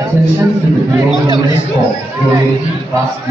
Attention to the below nameless sport. Royalty Class B,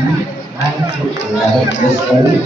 9 to 11 years old.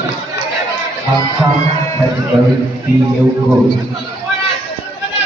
Uptown category female group.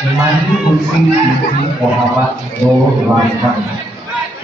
Imani Putri binti Muhammad Nur Razman.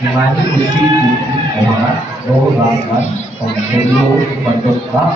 Imani Putri binti Muhammad Nur Razman from Hello Pondok Club.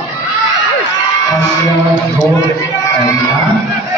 Tasya Nur Arina.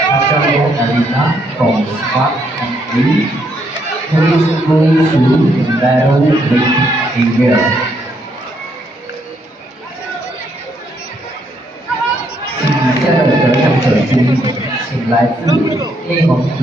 Tasya Nur Arina from Smart and Free. Who is going to narrow rating area. 请比赛的得奖者注意，请来自内蒙古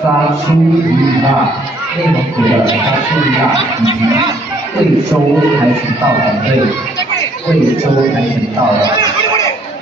沙苏里纳、内蒙古的沙苏里纳以及贵州跆拳道团队、贵州跆拳道的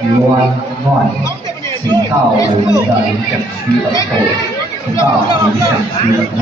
Yuan Nuan，请到我们的领奖区等候，请到领奖区等候。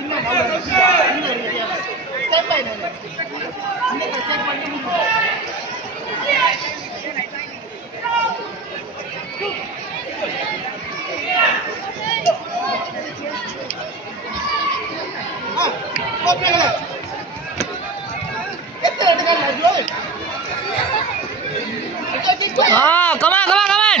Ah, come on, come on, come on.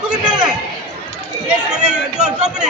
Look at that. Yes, John, drop it.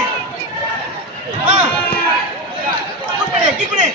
Look at it, keep it.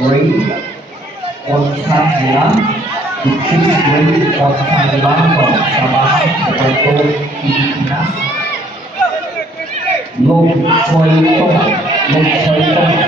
Great Ontamila, the Chief Great Ontamila from Sabah, Puerto Pilipinas. Long Choi Tong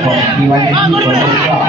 from PYC Pondok Club.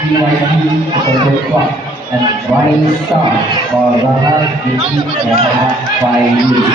PYC Pondok Club. And Raisa Farzana binti Muhammad Fairuz.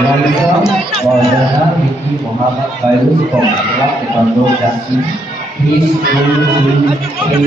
Raisa Farzana binti Muhammad Fairuz from Club Taekwondo Jasin. Please go to K3.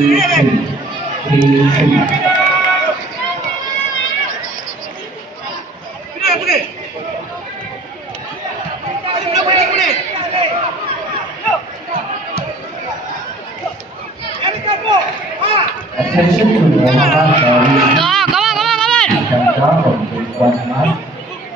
Attention to Muhammad Darwisi. Come on, come on, come on. Chandra from Ekwanmas.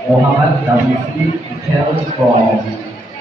Muhammad Darwisi details from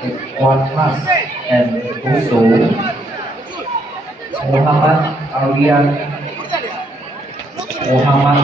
Ekwanmas. And also Muhammad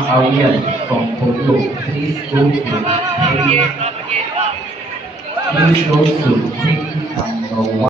Aryan from Tokyo. Please go to take number 1.